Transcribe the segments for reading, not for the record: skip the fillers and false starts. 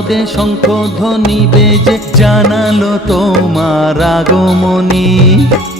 শারদে শঙ্খধ্বনি বেজে জানালো তোমার আগমনী।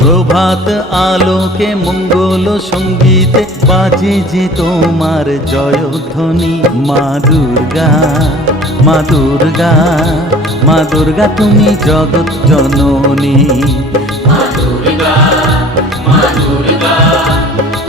প্রভাত আলোকে মঙ্গল সঙ্গীতে বাজে যে তোমার জয়ধ্বনি। মা দুর্গা, মা দুর্গা, মা দুর্গা তুমি জগৎ জননী। মা দুর্গা, মা দুর্গা,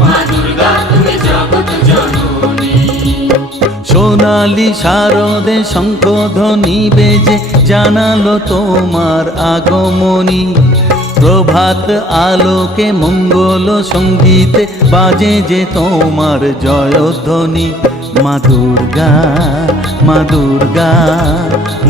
মা দুর্গা তুমি জগৎ জননী। সোনালি শারদে শঙ্খধ্বনি বেজে জানালো তোমার আগমনী। প্রভাত আলোকে মঙ্গল সঙ্গীতে বাজে যে তোমার জয়ধ্বনি। মা দুর্গা, মা দুর্গা,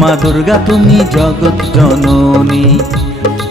মা দুর্গা তুমি জগৎ জননী।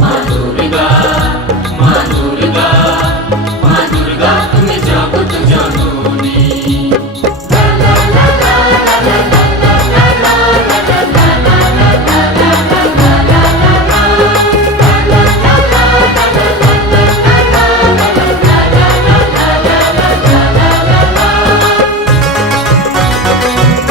মা দুর্গা, মা দুর্গা, মা দুর্গা তুমি জগৎ জননী।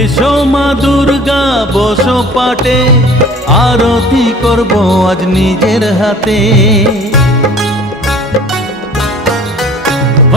এসো মা দুর্গা বসো পাটে, আরতি করব আজ নিজের হাতে।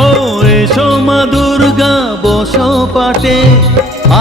ও এসো মা দুর্গা বসো পাটে,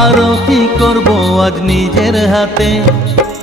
আরতি করব আজ নিজের হাতে।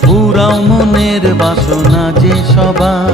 পুরাও মনের বাসনা যে সবার,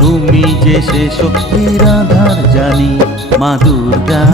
তুমি যে সে শক্তির আধার জানি। মা দুর্গা,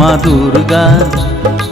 মা দুর্গা,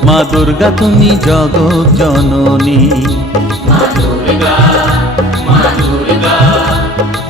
মা দুর্গা তুমি জগৎ জননী। মা দুর্গা, মা দুর্গা,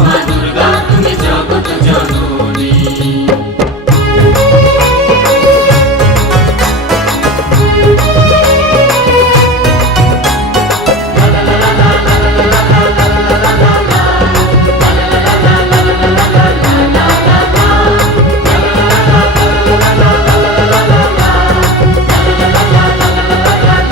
মা দুর্গা তুমি জগৎ জননী।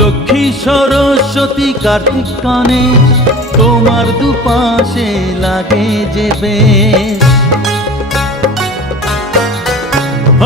লক্ষ্মী সরস্বতী কার্তিক গণেশ, তোমার দুপাশে লাগে যে বেশ।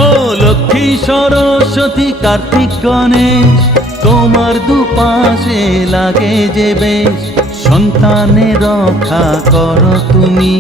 ও লক্ষ্মী সরস্বতী কার্তিক গণেশ, তোমার দুপাশে লাগে যে বেশ। সন্তানের রক্ষা করো তুমি,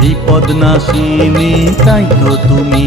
বিপদ নাশিনী তাই তো তুমি।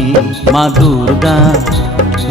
মা দুর্গা,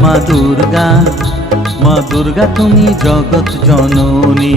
মা দুর্গা, মা দুর্গা তুমি জগৎ জননী।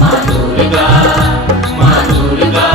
মা দুর্গা, মা দুর্গা,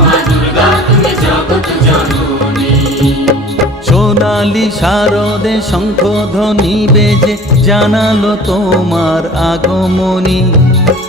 মা দুর্গা তুমি জগৎ জননী। সোনালি শারদে শঙ্খধ্বনি বেজে জানালো তোমার আগমনী।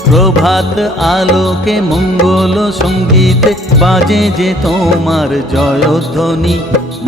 প্রভাত আলোকে মঙ্গল সঙ্গীতে বাজে যে তোমার জয়ধ্বনি।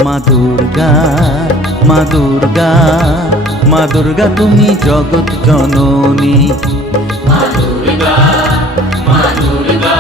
মা দুর্গা, মা দুর্গা, মা দুর্গা তুমি জগৎ জননী। মা দুর্গা, মা দুর্গা,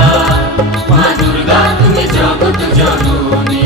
মা দুর্গা তুমি জগৎ জননী।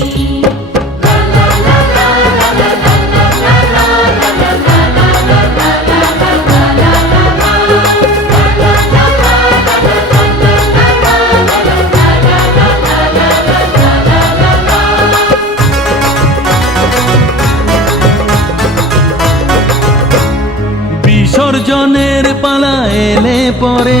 বিসর্জনের পালা এলে পরে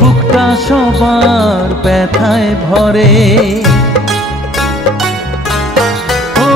বুকটা সবার ব্যথায় ভরে। ও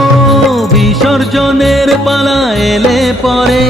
বিসর্জনের পালা এলে পরে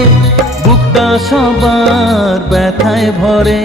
বুকটা সবার ব্যথায় ভরে।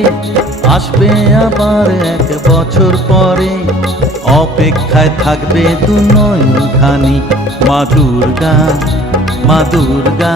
আসবে আবার এক বছর পরে, অপেক্ষায় থাকবে দু নয়নখানি। মা দুর্গা, মা দুর্গা,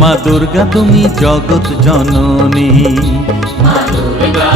মা দুর্গা তুমি জগৎ জননী। মা দুর্গা,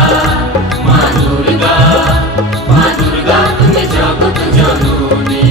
মা দুর্গা, মা দুর্গা তুমি জগৎ জননী।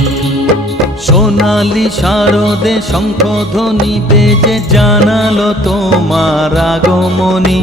সোনালি শারদে শঙ্খধ্বনি বেজে জানালো তোমার আগমনী।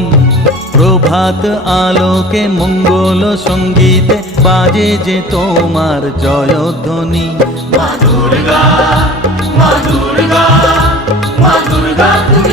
প্রভাত আলোকে মঙ্গল সঙ্গীতে বাজে যে তোমার জয়ধ্বনি। মা দুর্গা, মা দুর্গা, মা দুর্গা তুমি